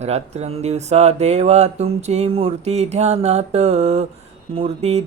रात्रंदिवसा देवा तुमची मूर्ती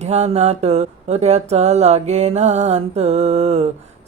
ध्यानात त्याचा लागेना अंत.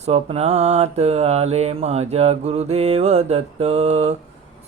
स्वप्नात आले माझ्या गुरुदेव दत्त,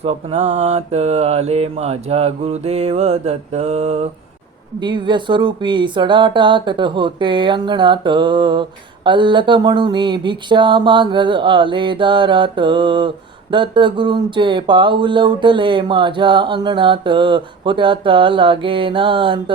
स्वप्नात आले माझ्या गुरुदेव दत्त. दिव्य स्वरूपी सडा टाकत होते अंगणात, अल्लक म्हणून भिक्षा मागत आले दारात. दत्तगुरूंचे पाऊल उठले माझ्या अंगणात, त्याचा लागेना अंत.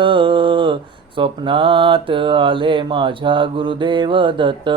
स्वप्नात आले माझ्या गुरुदेव दत्त,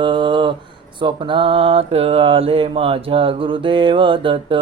स्वप्नात आले माझ्या गुरुदेव दत्त.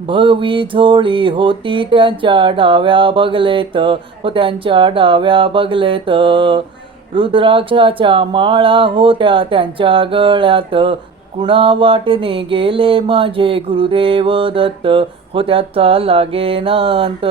भगवी झोळी होती त्यांच्या डाव्या बगलेत, त्यांच्या डाव्या बगलेत. रुद्राक्षाच्या माळा होत्या त्यांच्या गळ्यात, कुणा वाटेने गेले माझे गुरुदेव दत्त, त्याचा लागेना अंत.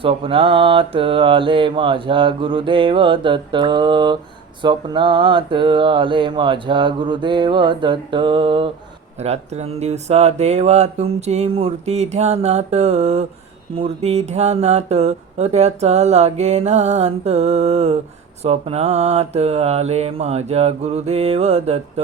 स्वप्नात आले माझ्या गुरुदेव दत्त, स्वप्नात आले माझ्या गुरुदेव दत्त. रात्रंदिवसा देवा तुमची मूर्ती ध्यानात त्याचा लागेना अंत. स्वप्नात आले माझ्या गुरुदेव दत्त,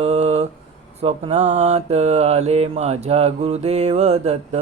स्वप्नात आले माझ्या गुरुदेव दत्त.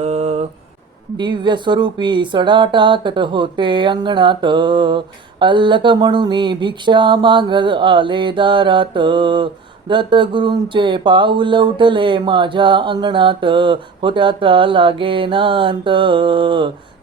दिव्य स्वरूपी सडा टाकत होते अंगणात, अल्लक म्हणून भिक्षा मागत आले दारात. दत्तगुरूंचे पाऊल उठले माझ्या अंगणात, त्याचा लागेना अंत.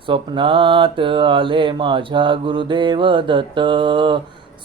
स्वप्नात आले माझ्या गुरुदेव दत्त,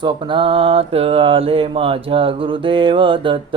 स्वप्नात आले माझ्या गुरुदेव दत्त.